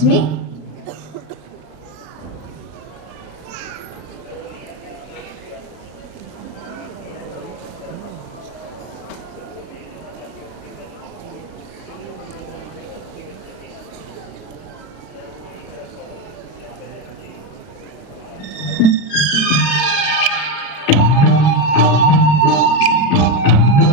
आपस में।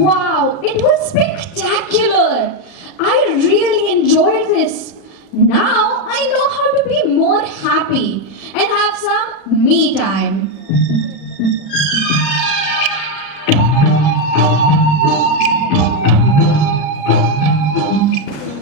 Wow, it was spectacular. I really enjoyed this. Now I know how to be more happy and have some me time.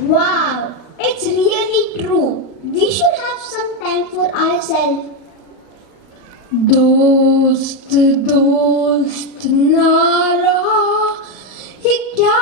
Wow, it's really true. We should have some time for ourselves. दोस्त दोस्त ना रहा, ये क्या?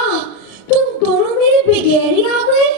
तुम दोनों मेरे बगैर ही आ गए?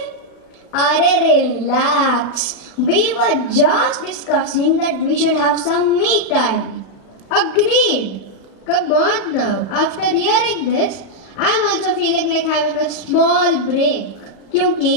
Are relax. We were just discussing that we should have some me time. Agreed. Come on now. After hearing this, I'm also feeling like having a small break. क्योंकि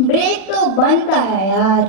ब्रेक तो बनता है यार.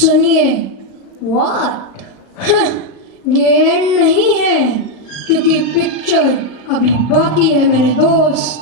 सुनिए, What? ये एंड नहीं है, क्योंकि पिक्चर अभी बाकी है मेरे दोस्त.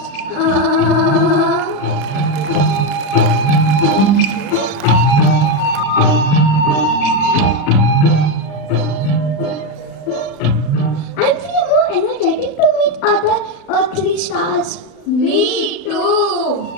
I'm feeling more energetic to meet other earthly stars. Me too.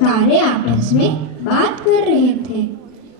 तारे आपस में बात कर रहे थे.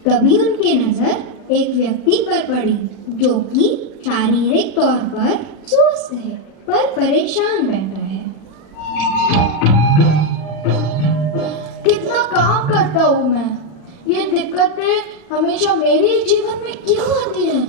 तभी उनकी नजर एक व्यक्ति पर पड़ी जो कि शारीरिक तौर पर स्वस्थ है पर परेशान बैठा है. कितना काम करता हूँ मैं. ये दिक्कतें हमेशा मेरे जीवन में क्यों आती हैं?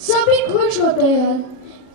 सभी खुश होते हैं,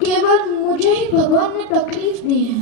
केवल मुझे ही भगवान ने तकलीफ दी है.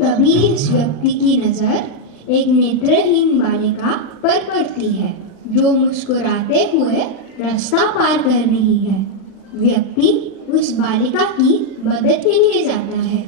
तभी इस व्यक्ति की नजर एक नेत्रहीन बालिका पर पड़ती है जो मुस्कुराते हुए रास्ता पार कर रही है. व्यक्ति उस बालिका की मदद के लिए जाता है.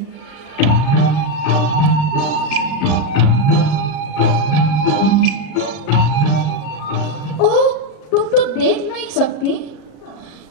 ओह, तुम तो देख नहीं सकती.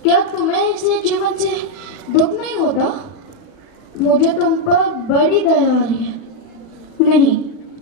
क्या तुम्हें इससे जीवन से दुख नहीं होता? मुझे तुम पर बड़ी दया आ रही है. नहीं,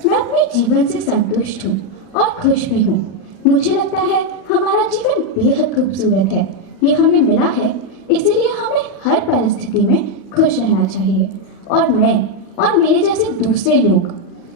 मैं अपने जीवन से संतुष्ट हूँ और खुश भी हूँ. मुझे लगता है हमारा जीवन बेहद खूबसूरत है. ये हमें मिला है, इसलिए हमें हर परिस्थिति में खुश रहना चाहिए. और मैं और मेरे जैसे दूसरे लोग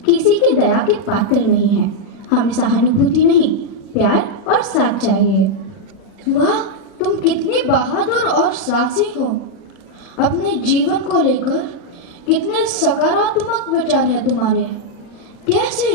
किसी की दया के पात्र नहीं हैं. हमें सहानुभूति नहीं, प्यार और साथ चाहिए. वाह, तुम कितनी बहादुर और साहसी हो. अपने जीवन को लेकर कितने सकारात्मक विचार है तुम्हारे. कैसे?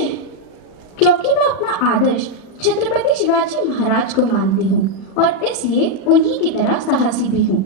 क्योंकि मैं अपना आदर्श छत्रपति शिवाजी महाराज को मानती हूँ और इसलिए उन्हीं की तरह साहसी भी हूँ.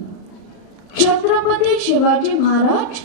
छत्रपति शिवाजी महाराज,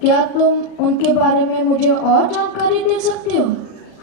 क्या तुम उनके बारे में मुझे और जानकारी दे सकते हो?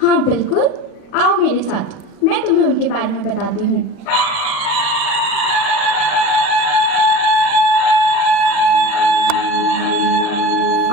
हाँ बिल्कुल, आओ मेरे साथ, मैं तुम्हें उनके बारे में बताती हूँ.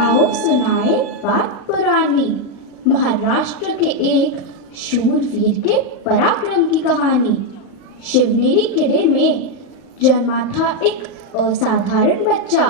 आओ सुनाए बात पुरानी, महाराष्ट्र के एक शूरवीर के पराक्रम की कहानी. शिवनेरी किले में जन्मा था एक असाधारण बच्चा,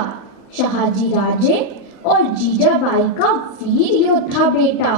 शहाजी राजे और जीजाबाई का वीर योद्धा बेटा.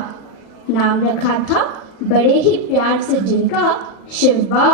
नाम रखा था बड़े ही प्यार से जिनका शिवा.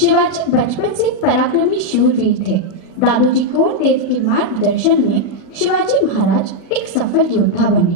शिवाजी बचपन से पराक्रमी शूरवीर थे. दादोजी कोंडदेव के मार्गदर्शन में शिवाजी महाराज एक सफल योद्धा बने.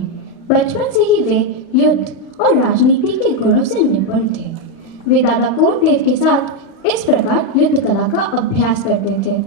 बचपन से ही वे युद्ध और राजनीति के गुणों से निपुण थे. वे दादा कोंडदेव के साथ इस प्रकार युद्ध कला का अभ्यास करते थे.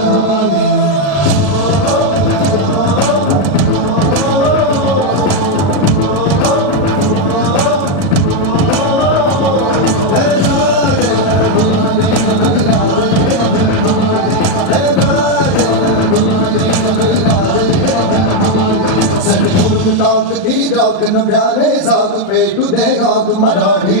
ती राख न प्यारे साथ पेटू देगा मराठी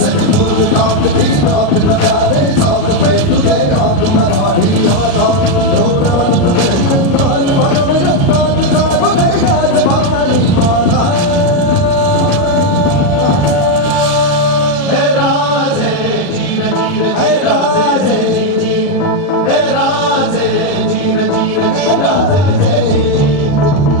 सजनूर राख ती राख न प्यारे साथ पेटू देगा मराठी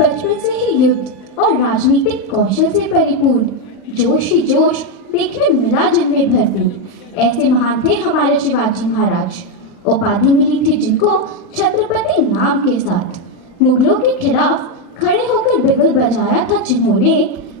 बचपन से ही युद्ध और राजनीतिक कौशल से परिपूर्ण जोश ही जोश देखने मिला जिनमें भरपूर ऐसे महान थे हमारे शिवाजी महाराज। उपाधि मिली थी जिनको छत्रपति नाम के साथ। मुगलों के खिलाफ खड़े होकर बिगुल बजाया था जिन्होंने।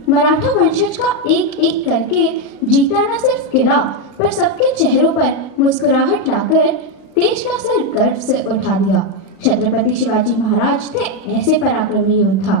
मराठा वंशज का एक एक करके जीता न सिर्फ किला पर सबके चेहरों पर मुस्कुराहट लाकर देश का सिर गर्व से उठा दिया। छत्रपति शिवाजी महाराज थे ऐसे पराक्रमी योद्धा,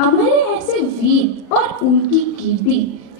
अमर है ऐसे वीर और उनकी कीर्ति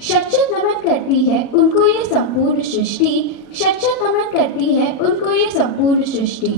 शत नमन करती है उनको ये संपूर्ण सृष्टि। शत नमन करती है उनको ये संपूर्ण सृष्टि।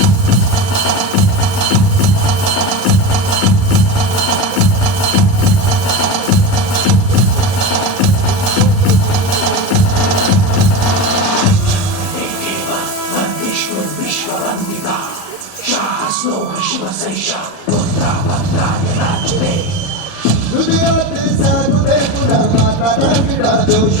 दुनिया ते सागुरे पुन्हा माता गिरा जोश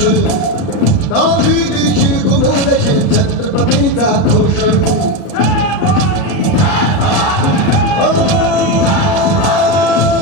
नावी दिशी घुमवल्याचे छत्रपतीचा घोष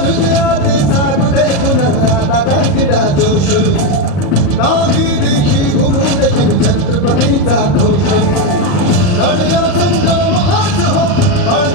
दुनिया ते सागुरे पुन्हा माता गिरा जोश नावी दिशी घुमवल्याचे छत्रपतीचा घोष लढल्या संग्राम आज हो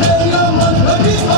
लढल्या मनगटी हो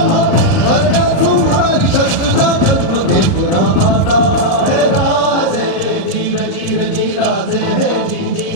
लढल्या तुम्हारी शस्त्रचा छत्रपती पुन्हा आता हे राजे जीर जीर जीराजे हे जी जी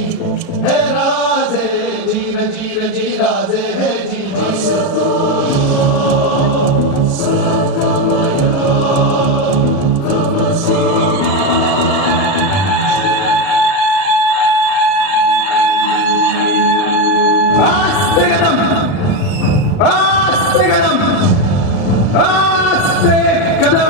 हे राजे जीर जीर जीराजे हे जी जी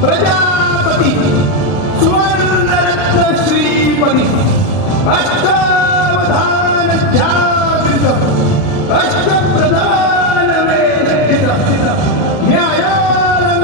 प्रजापति सुवर्णरत्न श्रीपति अष्टावधान जागृत अष्टप्रधान वेदित न्यायालंकारमण्डित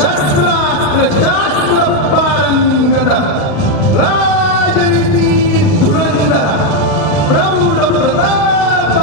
शस्त्रास्त्र शास्त्र पारंगत राजनीति धुरंधर प्रौढ़ प्रताप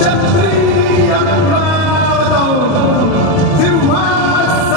क्षत्रिय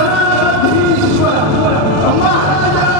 सिंहासनाधीश्वर महाराजा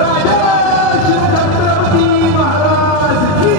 राजा छत्रपति महाराज की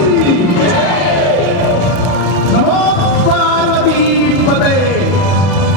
नमो पार्वती पते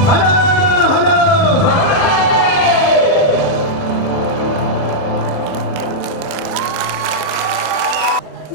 हर हर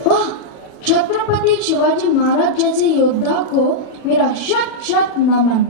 वाह, छत्रपति शिवाजी महाराज जैसे योद्धा को मेरा शत शत नमन।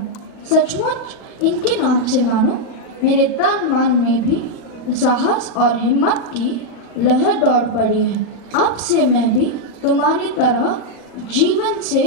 सचमुच इनके नाम से मानो मेरे तन मन में भी साहस और हिम्मत की लहर दौड़ पड़ी है। अब से मैं भी तुम्हारी तरह जीवन से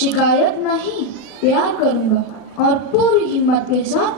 शिकायत नहीं प्यार करूंगा और पूरी हिम्मत के साथ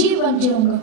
जीवन जीऊंगा।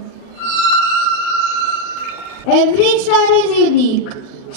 Every star is unique.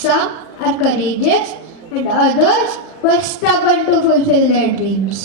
Some are courageous and others were stubborn to fulfill their dreams.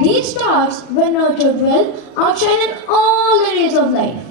These stars, when nurtured well, outshine in all areas of life.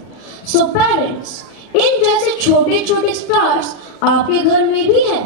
So parents, इन जैसे छोटे छोटे stars आपके घर में भी हैं।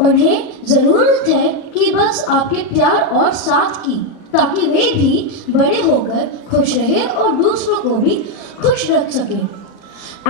उन्हें जरूरत है कि बस आपके प्यार और साथ की, ताकि वे भी बड़े होकर खुश रहे और दूसरों को भी खुश रख सकें।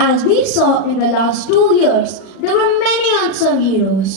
As we saw in the last 2 years, there were many unsung heroes,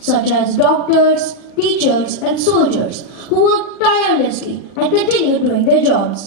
such as doctors, teachers, and soldiers who worked tirelessly and continued doing their jobs.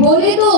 बोले तो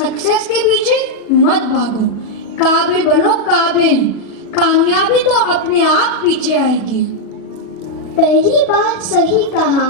सक्सेस के पीछे मत भागो, काबिल बनो काबिल, कामयाबी तो अपने आप पीछे आएगी। पहली बात सही कहा.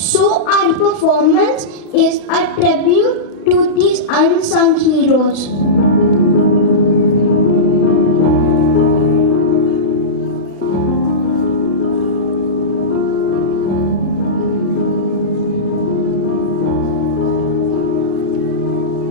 So our performance is a tribute to these unsung heroes.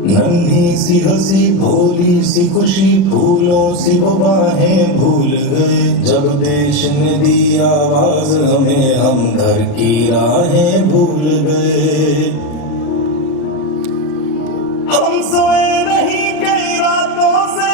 नन्ही सी हंसी भोली सी खुशी फूलों सी वो बाहें भूल गए जब देश ने दी आवाज हमें हम घर की राहें भूल गए हम सोए नहीं कई रातों से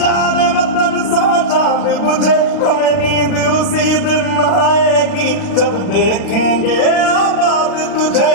जाने वतन समाचार बुझे हमें नींद उसी दिन आएगी जब देखेंगे आबाद तुझे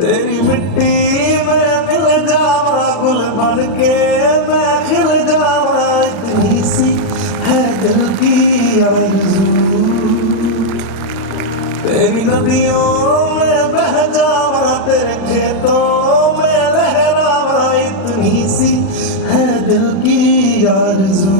तेरी मिट्टी में मिल जावा गुल बन के मैं खिल जावा इतनी सी है दिल की आरज़ू तेरी नदियों में बह जावा तेरे खेतों में लहरावा इतनी सी है दिल की आरज़ू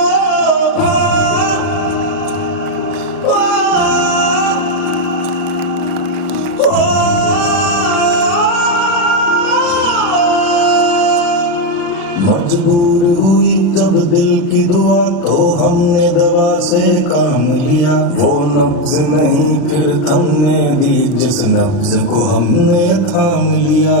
मजबूर हुई जब दिल की दुआ तो हमने दवा से काम लिया। वो नब्ज नहीं फिर थमने दी जिस नब्ज को हमने थाम लिया।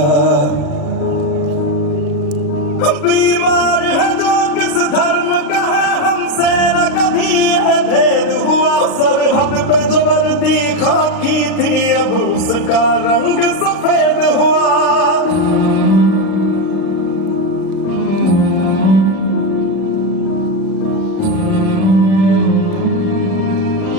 बीमार है जो किस धर्म का है हमसे न कभी यह भेद हुआ। सरहद पे जो वर्दी खाकी थी अब उसका रंग सफेद हुआ।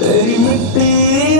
तेरी मिट्टी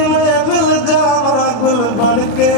में मिल जावा गुल बन के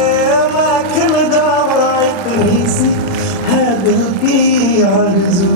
मैं खिल जावा इतनी सी है दिल की आरज़ू।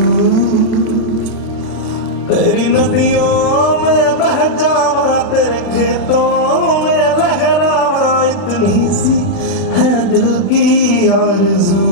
तेरी नदियों में बह जावा तेरे खेतों में लहरावा इतनी सी है दिल की आरज़ू।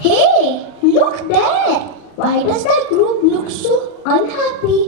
Hey, look there! Why does that group look so unhappy?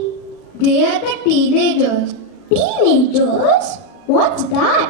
They are the teenagers. Teenagers? What's that?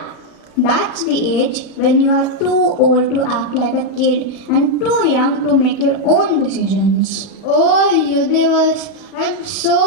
That's the age when you are too old to act like a kid and too young to make your own decisions. Oh, universe, I'm so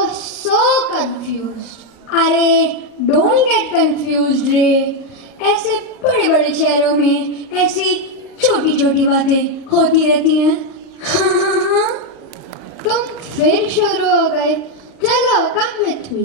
confused. अरे, don't get confused रे. ऐसे बड़े बड़े शहरों में ऐसी छोटी छोटी बातें होती रहती हैं. तुम फिर शुरू हो गए. चलो, come with me.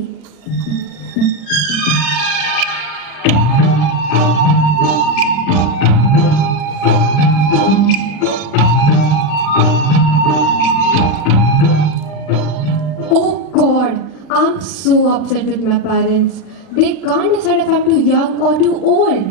Oh God, I'm so upset with my parents. They can't decide if I'm too young or too old.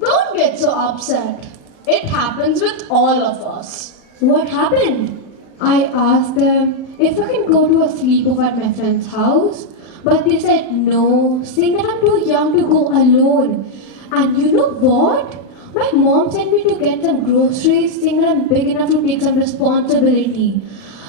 Don't get so upset. It happens with all of us. What happened? I asked them if I can go to a sleepover at my friend's house, but they said no, saying that I'm too young to go alone. And you know what? My mom sent me to get some groceries, saying that I'm big enough to take some responsibility.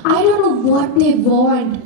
I don't know what they want.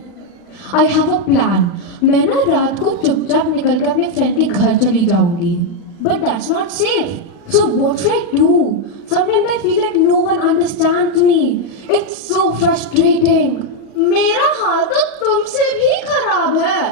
I have a plan. मैं ना रात को चुपचाप निकल कर अपने friend के घर चली जाऊंगी. But that's not safe. So what should I do? Sometimes I feel like no one understands me. It's so frustrating. मेरा हाल तो तुमसे भी खराब है.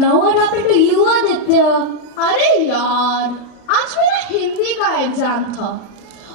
Now what happened to you, Aditya? अरे यार, आज मेरा हिंदी का एग्जाम था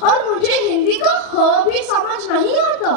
और मुझे हिंदी का ह भी समझ नहीं आता.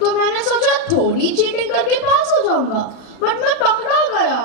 तो मैंने सोचा थोड़ी चीटिंग करके पास हो जाऊंगा, बट मैं पकड़ा गया.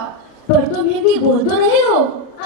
पर तुम हिंदी बोल तो रहे हो?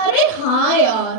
अरे हाँ यार,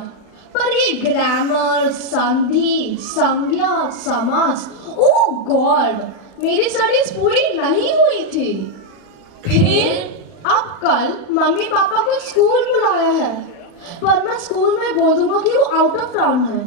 पर ये ग्रामर, संधि, संज्ञा, समास, ओह गॉड, मेरी स्टडीज पूरी नहीं हुई थी. फिर अब कल मम्मी पापा को स्कूल बुलाया है, पर मैं स्कूल में बोल दूंगा कि वो आउट ऑफ टाउन है.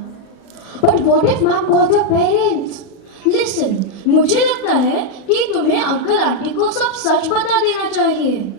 But what if mom calls your parents? Listen, मुझे लगता है कि तुम्हें अंकल आंटी को सब सच बता देना चाहिए.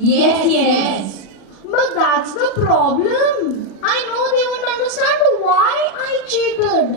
Yes, yes. But that's the problem. I know they won't understand why I cheated.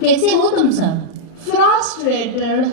कैसे हो तुम सब? Frustrated.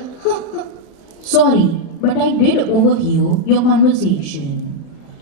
Sorry, but I did overhear your conversation.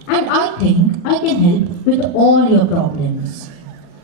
And I think I can help with all your problems.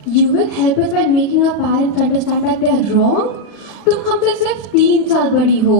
You will help us by making our parents understand that they are wrong? तुम हमसे सिर्फ 3 साल बड़ी हो.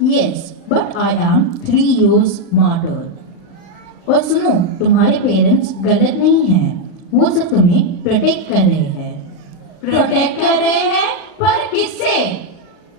Yes, but I am 3 years smarter. और सुनो, तुम्हारे parents गलत नहीं हैं. वो सब तुम्हें प्रोटेक्ट कर रहे हैं. प्रोटेक्ट कर रहे हैं, पर किससे?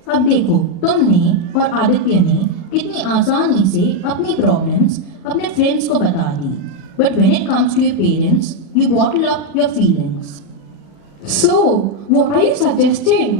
अब देखो, तुमने और आदित्य ने कितनी आसानी से अपनी प्रॉब्लम्स अपने फ्रेंड्स को बता दी, but when it comes to your parents you bottle up your feelings. So, what are you suggesting?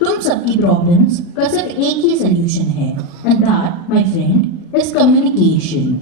तुम सबकी प्रॉब्लम्स का सिर्फ एक ही सोल्यूशन है, and that my friend is communication.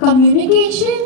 Communication?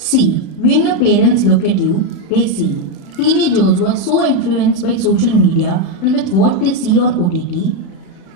See, when your parents look at you, they see teenagers who are so influenced by social media and with what they see on OTT.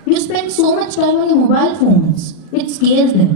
You spend so much time on your mobile phones. It scares them.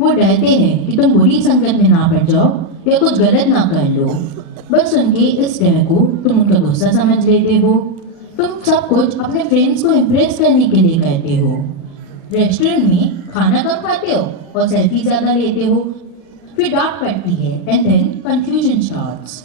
वो डरते हैं कि तुम बुरी संगत में ना पड़ जाओ या कुछ गलत ना कर लो। बस उनके इस डर को तुम उनका गुस्सा समझ लेते हो। तुम सब कुछ अपने फ्रेंड्स को इम्प्रेस करने के लिए करते हो। रेस्टोरेंट में खाना कम खाते हो और सेल्फी ज़्यादा लेते हो, फिर डांट पड़ती है एंड देन कंफ्यूजन स्टार्ट्स।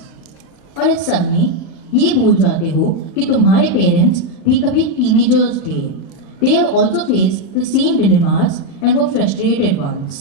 और इस सब में ये भूल जाते हो कि तुम्हारे पेरेंट्स भी कभी टीनेजर्स थे। They have also faced the same dilemmas and were frustrated once.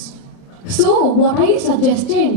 So, what are you suggesting?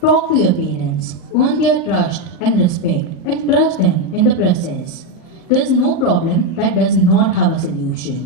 Talk to your parents, earn their trust and respect, and trust them in the process. There is no problem that does not have a solution.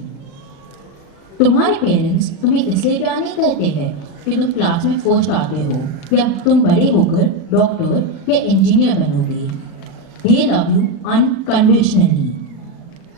तुम्हारे parents तुम्हें इसलिए प्यार नहीं करते हैं कि तुम class में फर्स्ट आते हो या तुम बड़े होकर डॉक्टर या इंजीनियर बनोगे। They love you unconditionally.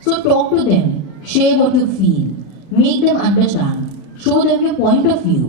So talk to them, share what you feel, make them understand, show them your point of view.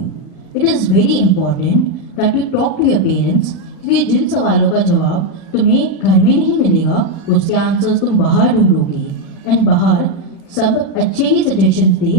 It is very important that you talk to your parents क्योंकि जिन सवालों का जवाब तुम्हें घर में नहीं मिलेगा उसके आंसर्स तुम बाहर ढूंढोगे, एंड बाहर सब अच्छे ही सजेशंस दे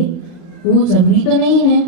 वो जरूरी तो नहीं है।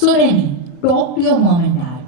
So Renny, talk to your mom and dad.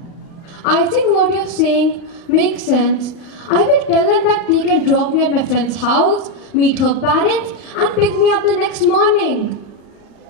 I think what you're saying makes sense. I will tell her that they can drop me at my friend's house, meet her parents, and pick me up the next morning.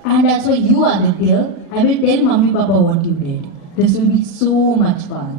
And as for you, Aditya, I will tell Mummy Papa what you did. This will be so much fun.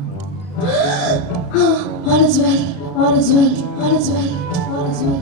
All is well, all is well, all is well, all is well.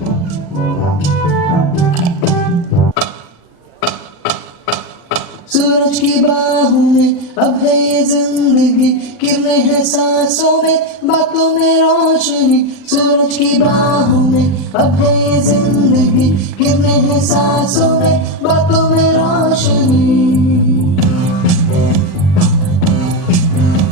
सूरज की बाहों में अब है ये जिंदगी, किरणें हैं सांसों में, बातों में रोशनी। सूरज की बाहों में अब है ये जिंदगी, किरणें हैं सांसों में, बातों में रोशनी।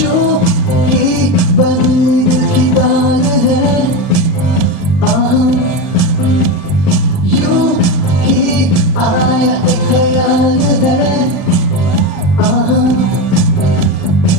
जो ही बंद की बात है, आया एक ख्याल है,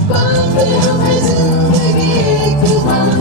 बात हमें जिंदगी एक बार,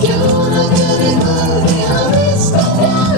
क्यों न करे कोई हम इसका प्यार,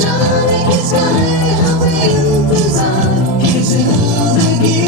जाने किसका है हमें इंतजार, कि जिंदगी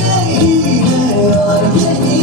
यही है और यही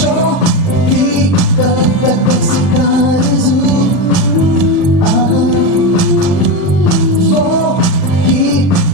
जो भी तक सिखार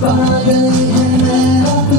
पागल है मेरा तू,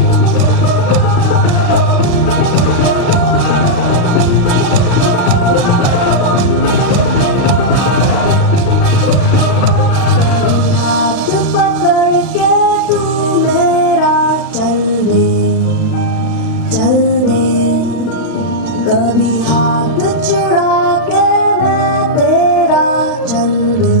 कभी हाथ छुड़ा के मैं तेरा चल दूं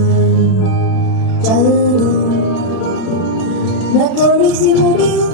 मैं थोड़ी सी बूढ़ी हूँ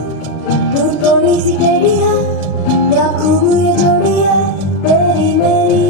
तू थोड़ी सी टेढ़ी है क्या खूब ये जोड़ी है तेरी मेरी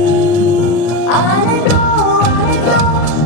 आने दो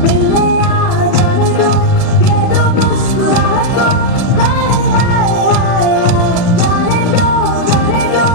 दिल में आ जाने दो ये तो मुस्कुराहट को हाय हाय हाय जाने दो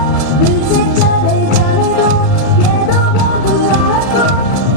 दिल से चले जाने दो ये तो मुस्कुराहट को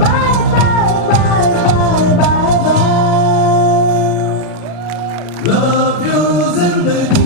bye bye bye bye bye bye Love you zindagi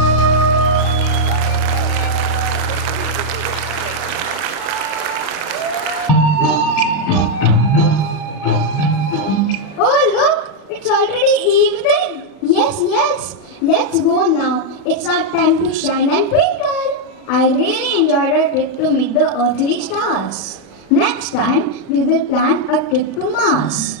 Oh, look, it's already evening. Yes, let's go now. It's our time to shine and twinkle. I really enjoyed our trip to meet the earthly stars. Next time, we will plan a trip to Mars.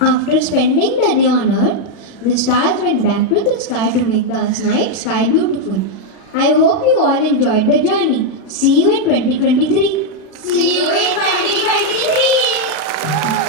After spending the day on Earth, the stars went back to the sky to make the night sky beautiful. I hope you all enjoyed the journey. See you in 2023. See you in 2023.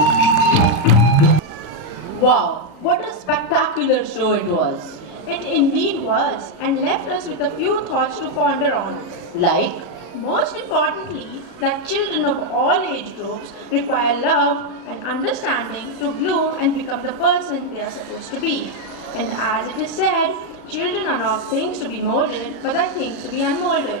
Wow, what a spectacular show it was. It indeed was, and left us with a few thoughts to ponder on. Like, Most importantly, that children of all age groups require love and understanding to bloom and become the person they are supposed to be. And as it is said, children are not things to be molded, but are things to be unmolded.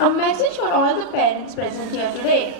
A message for all the parents present here today.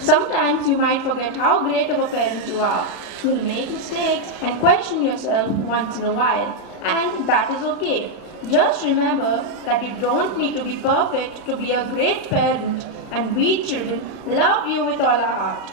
Sometimes you might forget how great of a parent you are. You'll make mistakes and question yourself once in a while, and that is okay. Just remember that you don't need to be perfect to be a great parent, and we children love you with all our heart.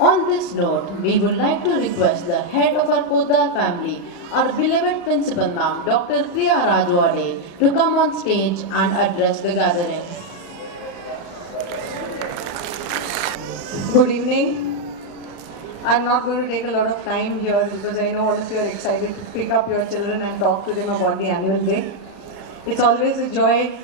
on this note, we would like to request the head of our Podar family, our beloved principal ma'am, Dr. Priya Rajwade, to come on stage and address the gathering. Good evening. I'm not going to take a lot of time here because I know all of you are excited to pick up your children and talk to them about the annual day. It's always a joy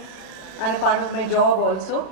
and a part of my job also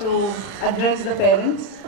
to address the parents.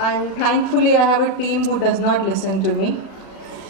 And thankfully I have a team who does not listen to me.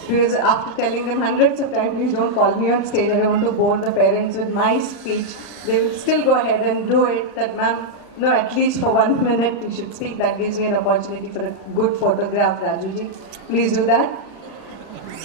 Because after telling them hundreds of times, please don't call me on stage, I don't want to bore the parents with my speech, they will still go ahead and do it, that ma'am, no, at least for 1 minute you should speak. That gives me an opportunity for a good photograph, Rajuji. Please do that.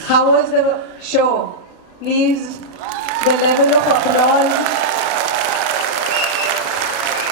How was the show? Please, the level of applause.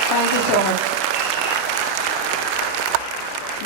Thank you so much.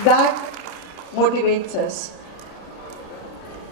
That motivates us.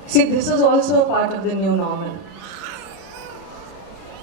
See, this is also a part of the new normal.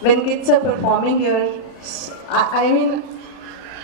When kids are performing here,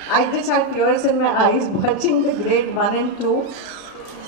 I just had tears in my eyes watching the grade 1 and 2.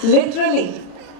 Literally,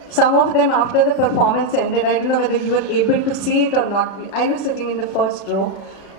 some of them after the performance ended, I don't know whether you were able to see it or not. I was sitting in the first row,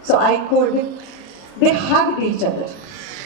so I could. They hugged each other.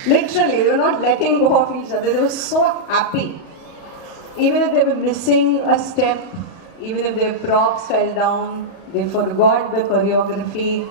Literally, they were not letting go of each other. They were so happy. Even if they were missing a step, even if their props fell down, they forgot the choreography.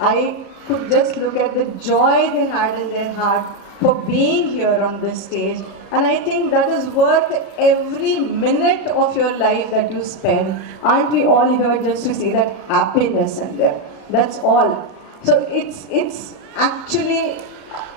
I could just look at the joy they had in their heart for being here on this stage. And I think that is worth every minute of your life that you spend. Aren't we all here just to see that happiness in there? That's all. So it's actually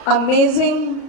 amazing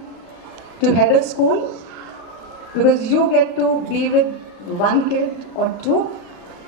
to head a school because you get to be with one kid or two,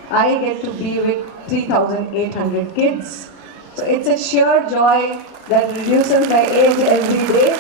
I get to be with 3,800 kids. So it's a sheer joy that reduces my age every day.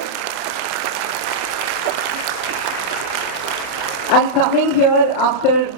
And coming here after,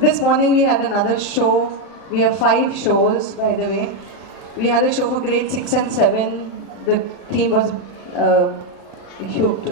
this morning we had another show. We have 5 shows, by the way. We had a show for grade 6 and 7. The theme was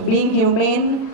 being humane.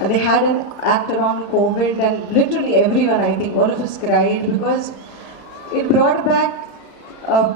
And they had an act around COVID, and literally everyone, I think, all of us cried because it brought back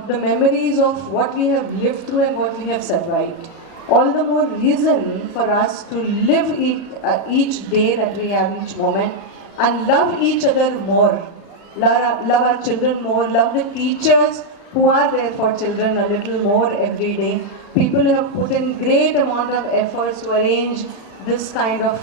the memories of what we have lived through and what we have survived. All the more reason for us to live each day that we have, each moment, and love each other more. Love our children more, love the teachers who are there for children a little more every day. People who have put in great amount of efforts to arrange this kind of,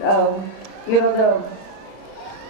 the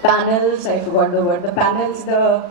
panels, I forgot the word, the panels, the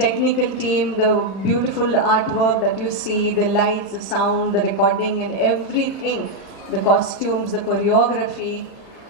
technical team, the beautiful artwork that you see, the lights, the sound, the recording and everything, the costumes, the choreography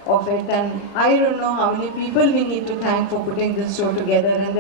of it. And I don't know how many people we need to thank for putting this show together. And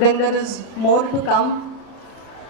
then there is more to come.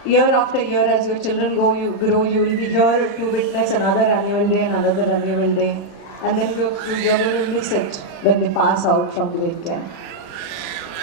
Year after year, as your children grow, you will be here to witness another annual day and another annual day. And then you're going to miss it when they pass out from grade 10.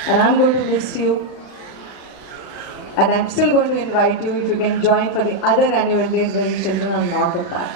And I'm going to miss you. And I'm still going to invite you if you can join for the other annual days where your children are not a part,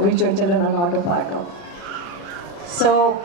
which your children are not a part of. So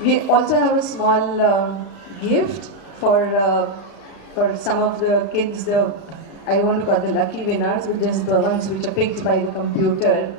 we also have a small gift for some of the kids, I want to call the lucky winners, which is the ones which are picked by the computer.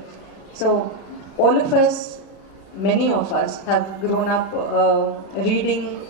So all of us, many of us have grown up reading,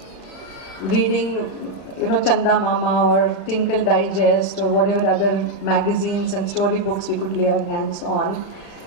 Chanda Mama or Tinkle Digest or whatever other magazines and storybooks we could lay our hands on.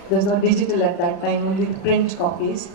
There's no digital at that time, only print copies.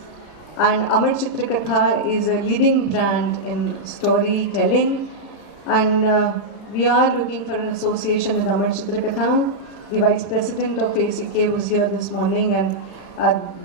And Amar Chitrakatha is a leading brand in storytelling, and we are looking for an association with Amar Chitrakatha. The Vice President of ACK was here this morning, and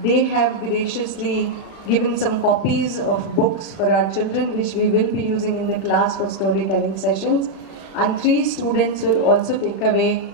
they have graciously given some copies of books for our children, which we will be using in the class for storytelling sessions. And 3 students will also take away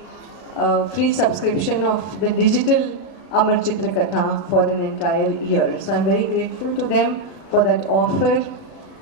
free subscription of the digital Amar Chitrakatha for an entire year. So I'm very grateful to them for that offer,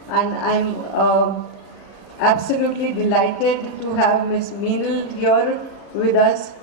and I'm absolutely delighted to have Miss Meenal here with us.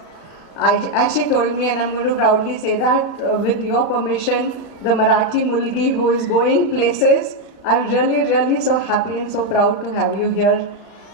She told me, and I'm going to proudly say that, with your permission, the Marathi Mulgi who is going places, I'm really, really so happy and so proud to have you here.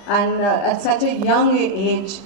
And at such a young age,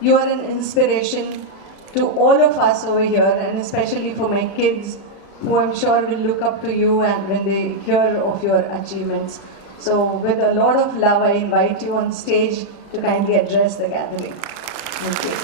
you are an inspiration to all of us over here, and especially for my kids, who I'm sure will look up to you and when they hear of your achievements. So with a lot of love, I invite you on stage to kindly address the gathering. Thank you.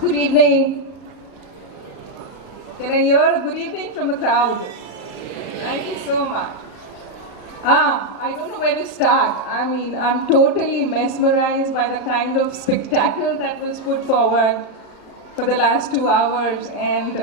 Good evening. Can I hear good evening from the crowd? Thank you so much. I don't know where to start. I mean, I'm totally mesmerized by the kind of spectacle that was put forward for the last 2 hours, and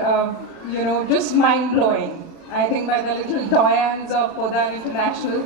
just mind-blowing. I think by the little doyens of Podar International.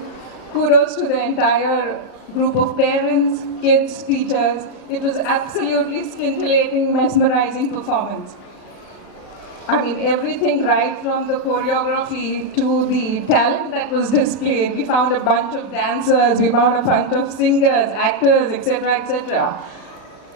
Kudos to the entire group of parents, kids, teachers. It was absolutely scintillating, mesmerizing performance. I mean, everything right from the choreography to the talent that was displayed. We found a bunch of dancers, we found a bunch of singers, actors, etc., etc.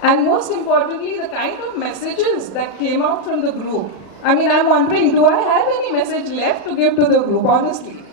And most importantly, the kind of messages that came out from the group. I mean, I'm wondering, do I have any message left to give to the group, honestly?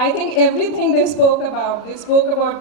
I think everything they spoke about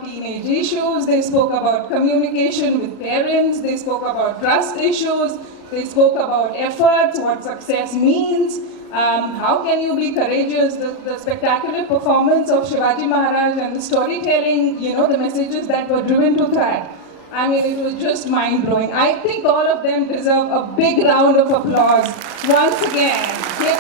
teenage issues, they spoke about communication with parents, they spoke about trust issues, they spoke about efforts, what success means, how can you be courageous, the spectacular performance of Shivaji Maharaj and the storytelling, the messages that were driven to that. I mean, it was just mind-blowing. I think all of them deserve a big round of applause once again. Hip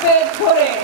hip hooray.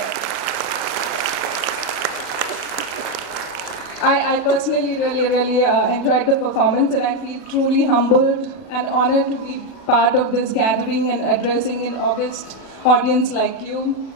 I personally really enjoyed the performance, and I feel truly humbled and honored to be part of this gathering and addressing an august audience like you.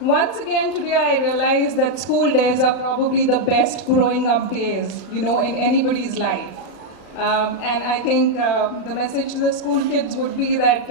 Once again today I realized that school days are probably the best growing up days, in anybody's life. And I think the message to the school kids would be that,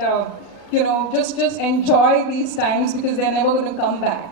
just enjoy these times because they're never going to come back.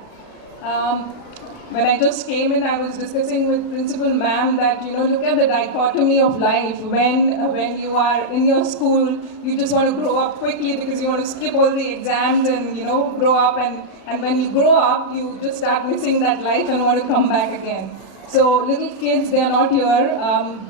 When I just came in, I was discussing with Principal Ma'am that, look at the dichotomy of life. When you are in your school, you just want to grow up quickly because you want to skip all the exams and, grow up. And when you grow up, you just start missing that life and want to come back again. So little kids, they are not here,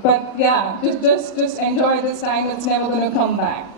but yeah, just enjoy this time. It's never going to come back.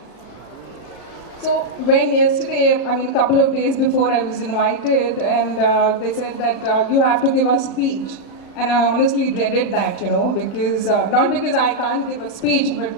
So when yesterday, a couple of days before I was invited, and they said that you have to give a speech. And I honestly dreaded that, because, not because I can't give a speech, but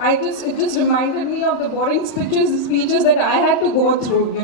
it just reminded me of the boring speeches that I had to go through,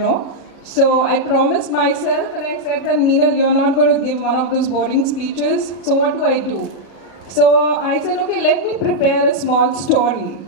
So I promised myself and I said that, Meena, you're not going to give one of those boring speeches, so what do? So I said, okay, let me prepare a small story.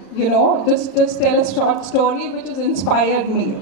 Just tell a short story which has inspired me.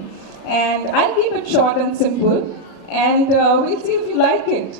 And I'll keep it short and simple, and we'll see if you like it.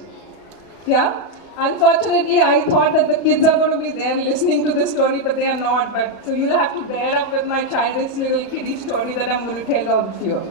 Yeah? Unfortunately, I thought that the kids are going to be there listening to this story, but they are not. So you'll have to bear up with my childish little kiddie story that I'm going to tell all of you.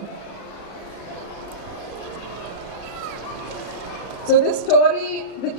So this story, the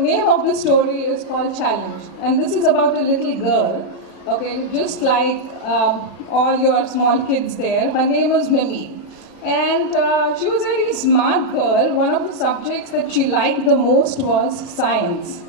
name of the story is called Challenge. And this is about a little girl. Okay, just like all your small kids there. Her name was Mimi. And she was a very smart girl. One of the subjects that she liked the most was science.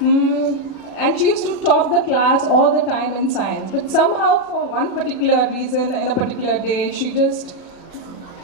And she used to top the class all the time in science. But somehow, for one particular reason, in a particular day, she just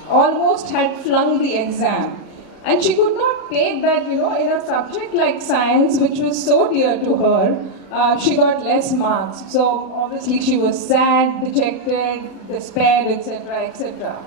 almost had flung the exam. And she could not take that, in a subject like science, which was so dear to her, she got less marks. So obviously she was sad, dejected, despaired, etc., etc.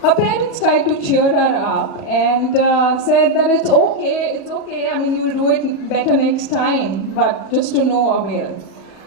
Her parents tried to cheer her up and said that it's okay, you will do it better next time, but just to no avail.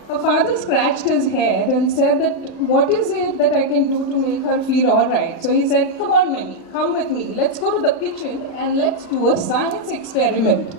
Her father scratched his head and said that, what is it that I can do to make her feel alright? So he said, come on Mimi, come with me, let's go to the kitchen and let's do a science experiment.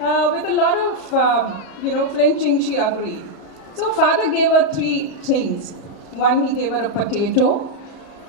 With a lot of, flinching, she agreed. So father gave her 3 things. One, he gave her a potato.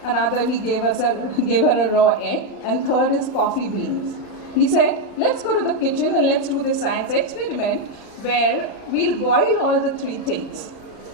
Another, he gave her a raw egg. And third is coffee beans. He said, let's go to the kitchen and let's do this science experiment where we'll boil all the 3 things.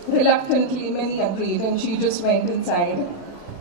Reluctantly, Minnie agreed and she just went inside.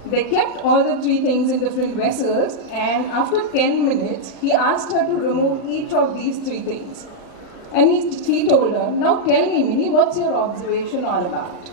They kept all the 3 things in different vessels, and after 10 minutes, he asked her to remove each of these 3 things. And he told her, now tell me, Minnie, what's your observation all about?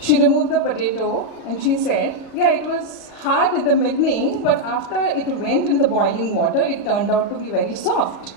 She removed the potato and she said, yeah, it was hard at the beginning, but after it went in the boiling water, it turned out to be very soft.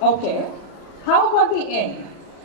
Okay, how about the egg?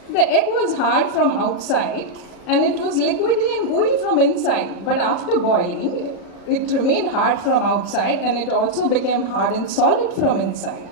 The egg was hard from outside and it was liquidy and gooey from inside, but after boiling, it remained hard from outside and it also became hard and solid from inside.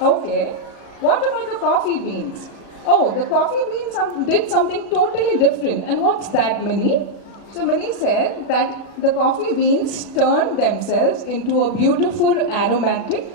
Okay, what about the coffee beans? Oh, the coffee beans did something totally different. And what's that, Minnie? So Minnie said that the coffee beans turned themselves into a beautiful aromatic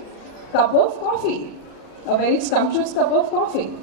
cup of coffee. A very scrumptious cup of coffee.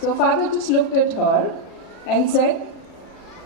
So father just looked at her and said,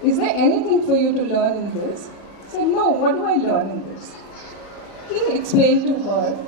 is there anything for you to learn in this? She said, no, what do I learn in this? He explained to her,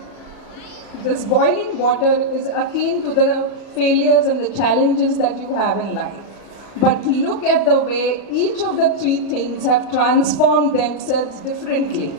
this boiling water is akin to the failures and the challenges that you have in life. But look at the way each of the 3 things have transformed themselves differently.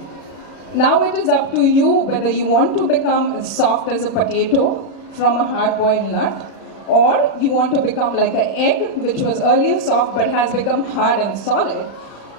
Now it is up to you whether you want to become as soft as a potato from a hard-boiled nut, or you want to become like an egg, which was earlier soft but has become hard and solid,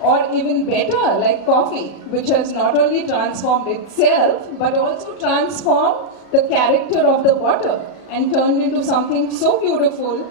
or even better, like coffee, which has not only transformed itself, but also transformed the character of the water and turned into something so beautiful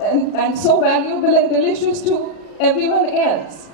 and so valuable and delicious to everyone else.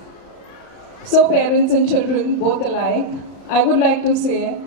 So parents and children, both alike, I would like to say,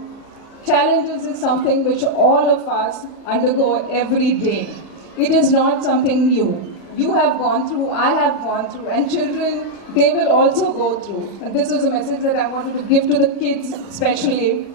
Challenges is something which all of us undergo every day. It is not something new. You have gone through, I have gone through, and children, they will also go through. And this was a message that I wanted to give to the kids especially.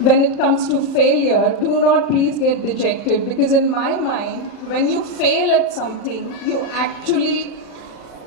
When it comes to failure, do not please get dejected, because in my mind, when you fail at something, you actually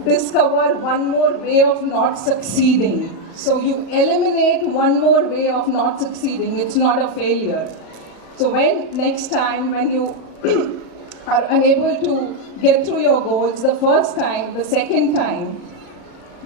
discover one more way of not succeeding. So you eliminate one more way of not succeeding. It's not a failure. So when next time when you are unable to get through your goals the first time, the second time,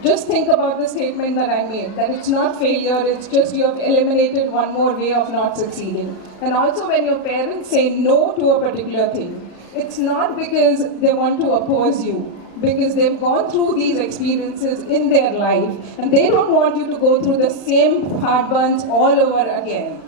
just think about the statement that I made, that it's not failure, it's just you have eliminated one more way of not succeeding. And also when your parents say no to a particular thing, it's not because they want to oppose you, because they've gone through these experiences in their life and they don't want you to go through the same heartburns all over again.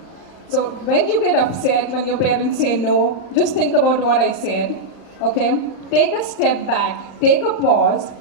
So when you get upset when your parents say no, just think about what I said, okay? Take a step back, take a pause,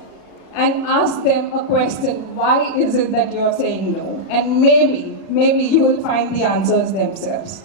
and ask them a question, why is it that you're saying no? And maybe you will find the answers themselves.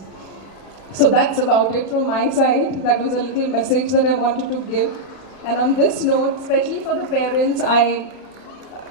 So that's about it from my side. That was a little message that I wanted to give. And on this note, especially for the parents, I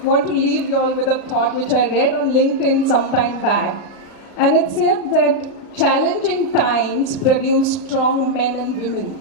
want to leave you all with a thought which I read on LinkedIn some time back. And it said that challenging times produce strong men and women.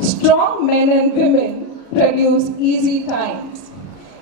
Strong men and women produce easy times.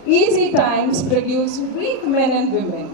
Easy times produce weak men and women,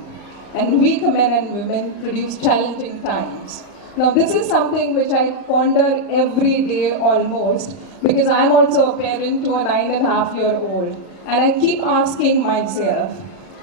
and weak men and women produce challenging times. Now this is something which I ponder every day almost, because I'm also a parent to a 9.5-year-old, and I keep asking myself,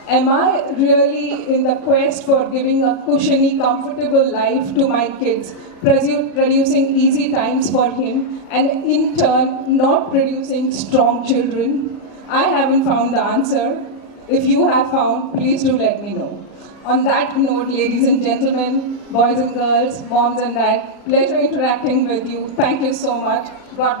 am I really in the quest for giving a cushiony, comfortable life to my kids, producing easy times for him, and in turn not producing strong children? I haven't found the answer. If you have found, please do let me know. On that note, ladies and gentlemen, boys and girls, moms and dads, pleasure interacting with you. Thank you so much. God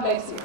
bless you.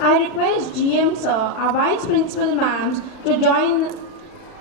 I request GM Sir, our Vice Principal Ma'ams, to join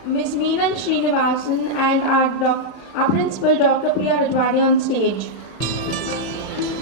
Ms. Minmini Srinivasan and our Principal Dr. Priya Rajwade on stage.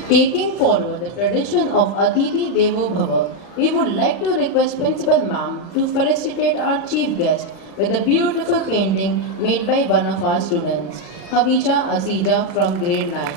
Taking forward the tradition of Aditi Devo Bhava, we would like to request Principal Ma'am to felicitate our chief guest with a beautiful painting made by one of our students, Havisha Asija from grade 9.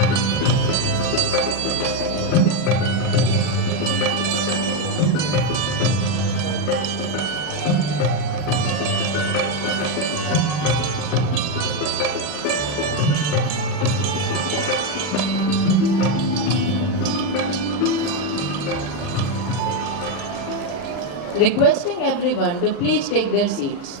Requesting everyone to please take their seats.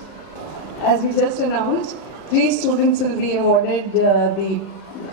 As we just announced, 3 students will be awarded the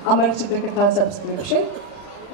Amar Chitrakatha subscription.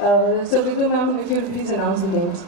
So Ritu ma'am, if you will please announce the names.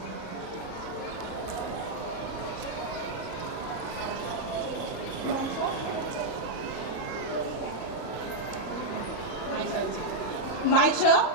Maisha,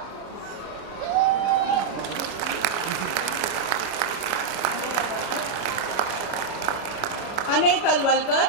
Anil Talwalkar,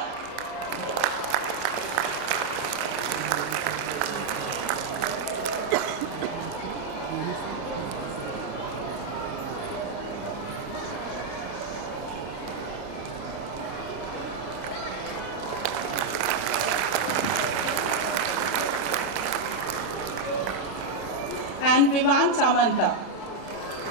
and Vivan Samanta.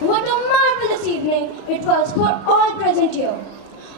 What a marvelous evening it was for all present here.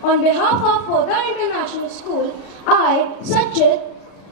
On behalf of Podar International School, I, Sachit,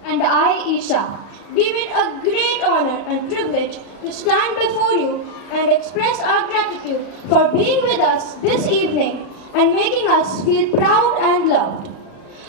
and I, Aasha, deem it a great honor and privilege to stand before you and express our gratitude for being with us this evening and making us feel proud and loved.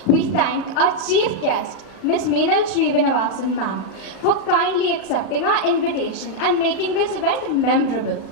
We thank our chief guest, Ms. Minmini Srinivasan ma'am, for kindly accepting our invitation and making this event memorable.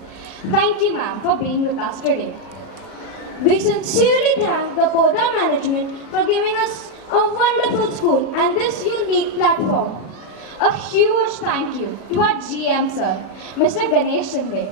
Thank you, ma'am, for being with us today. We sincerely thank the Poda management for giving us a wonderful school and this unique platform. A huge thank you to our GM sir, Mr. Ganesh Singh,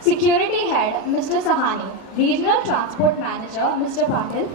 Security Head, Mr. Sahani, Regional Transport Manager, Mr. Patil,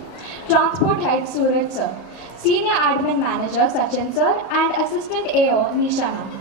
Transport Head, Suraj Sir, Senior Admin Manager, Sachin Sir, and Assistant AO, Nisha Ma'am.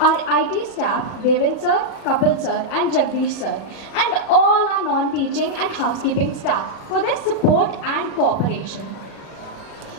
Our IT staff, Devin Sir, Kapil Sir, and Jagdish Sir, and all our non-teaching and housekeeping staff for their support and cooperation.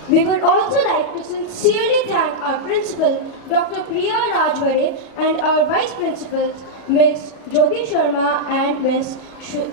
We would also like to sincerely thank our principal, Dr. Priya Rajwade, and our vice principals, Ms. Jyoti Sharma and Ms. K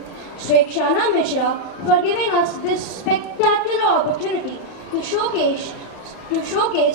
Mishra, for giving us this spectacular opportunity to showcase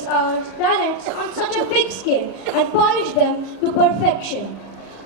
our talents on such a big scale and polish them to perfection.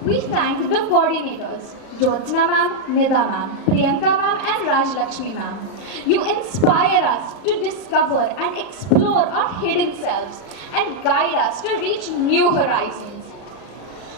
We thank the coordinators, Jyotsna ma'am, Nida ma'am, Priyanka ma'am, and Raj Lakshmi ma'am. You inspire us to discover and explore our hidden selves and guide us to reach new horizons.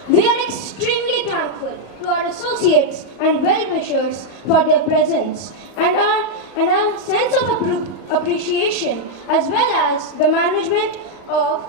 We are extremely thankful to our associates and well-wishers for their presence and our sense of appreciation, as well as the management of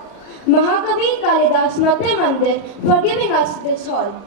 Mahakavi Kalidas Natya Mandir for giving us this hall.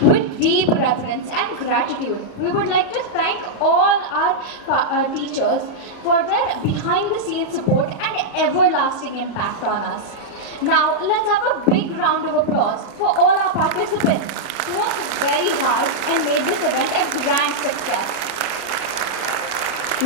With deep reverence and gratitude, we would like to thank all our teachers for their behind-the-scenes support and everlasting impact on us. Now, let's have a big round of applause for all our participants who worked very hard and made this event a grand success.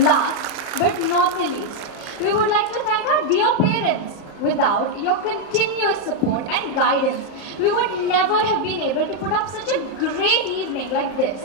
Last but not the least, we would like to thank our dear parents. Without your continuous support and guidance, we would never have been able to put up such a great evening like this.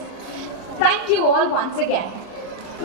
Thank you all once again.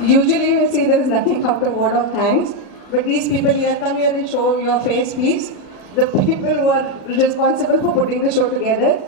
Usually you see there is nothing after word of thanks, but these people here, come here and show your face, please. The people who are responsible for putting the show together,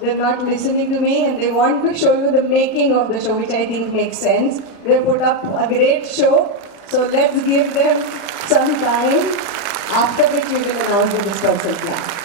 they're not listening to me and they want to show you the making of the show, which I think makes sense. They put up a great show, so let's give them some time, after which we will announce the dispersal plan.